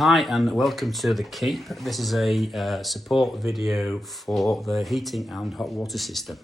Hi and welcome to The Keep. This is a support video for the heating and hot water system.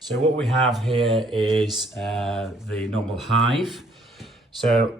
So what we have here is the normal Hive. So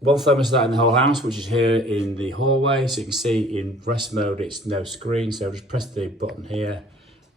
one thermostat in the whole house, which is here in the hallway. So you can see in rest mode it's no screen, so just press the button here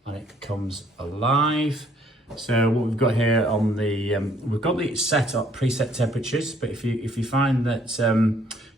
and it comes alive. So what we've got here on the we've got the set up preset temperatures, but if you find that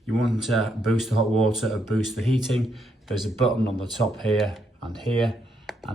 you want to boost the hot water or boost the heating, there's a button on the top here, and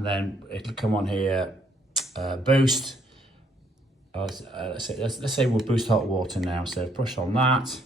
then it'll come on here, boost. Let's say we'll boost hot water now. So push on that,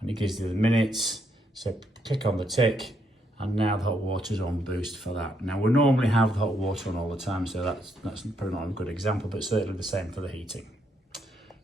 and it gives you the minutes. So click on the tick, and now the hot water is on boost for that. Now we normally have the hot water on all the time, so that's probably not a good example, but certainly the same for the heating.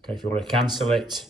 Okay, if you want to cancel it,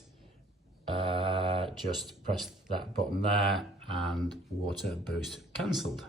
just press that button there and water boost cancelled.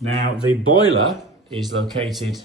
Now the boiler is located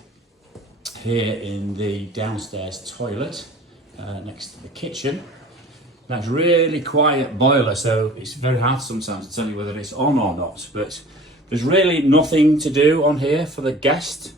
here in the downstairs toilet next to the kitchen. That's really quiet boiler, so it's very hard sometimes to tell you whether it's on or not, but there's really nothing to do on here for the guest,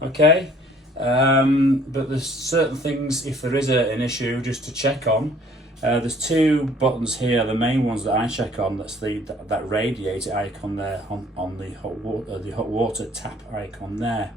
okay? But there's certain things, if there is an issue, just to check on. There's two buttons here, the main ones that I check on. That's that radiator icon there on the hot water tap icon there.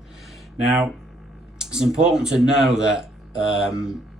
Now, it's important to know that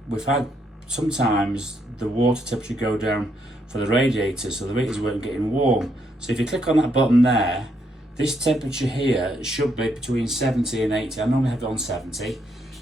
we've had sometimes the water temperature go down for the radiator, so the radiators weren't getting warm. So if you click on that button there, this temperature here should be between 70 and 80. I normally have it on 70.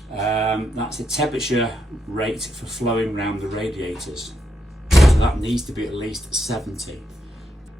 That's the temperature rate for flowing around the radiators. So that needs to be at least 70.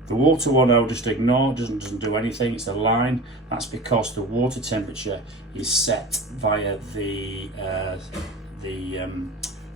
The water one I'll just ignore, doesn't do anything, it's a line. That's because the water temperature is set via the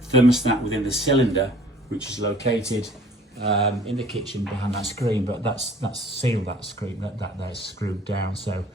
thermostat within the cylinder, which is located in the kitchen behind that screen, but that's sealed, that screen, that's screwed down, so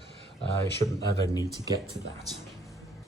you shouldn't ever need to get to that.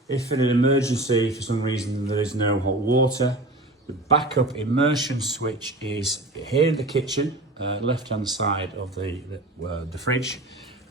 If in an emergency, for some reason, there is no hot water, the backup immersion switch is here in the kitchen, left-hand side of the fridge.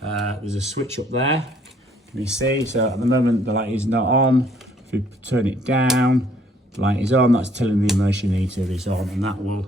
There's a switch up there. Can you see? So at the moment, the light is not on. If you turn it down, the light is on. That's telling the immersion heater is on, and that will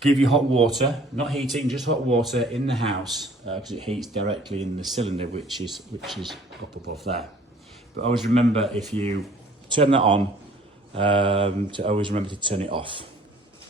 give you hot water, not heating, just hot water in the house, because it heats directly in the cylinder, which is up above there. But always remember, if you turn that on, to always remember to turn it off.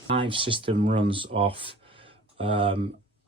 The Hive system runs off a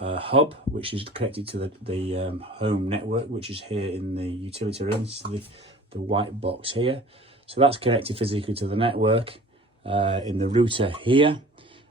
hub, which is connected to the home network, which is here in the utility room. This is the white box here. So that's connected physically to the network in the router here.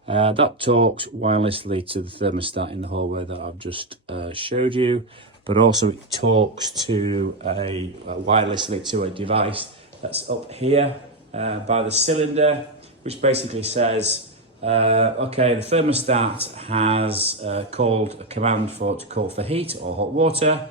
That talks wirelessly to the thermostat in the hallway that I've just showed you, but also it talks to wirelessly to a device that's up here by the cylinder, which basically says, okay, the thermostat has called a command to call for heat or hot water,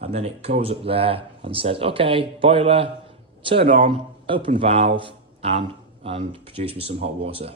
and then it goes up there and says, okay, boiler, turn on, open valve, and produce me some hot water.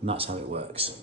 And that's how it works.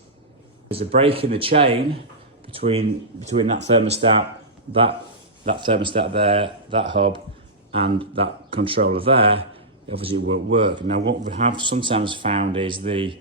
There's a break in the chain between that thermostat, that thermostat there, that hub, and that controller there. Obviously it won't work. Now what we have sometimes found is the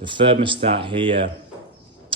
thermostat here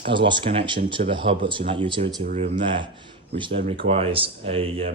has lost connection to the hub that's in that utility room there, which then requires a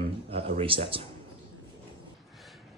reset.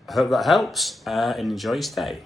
I hope that helps and enjoy your stay.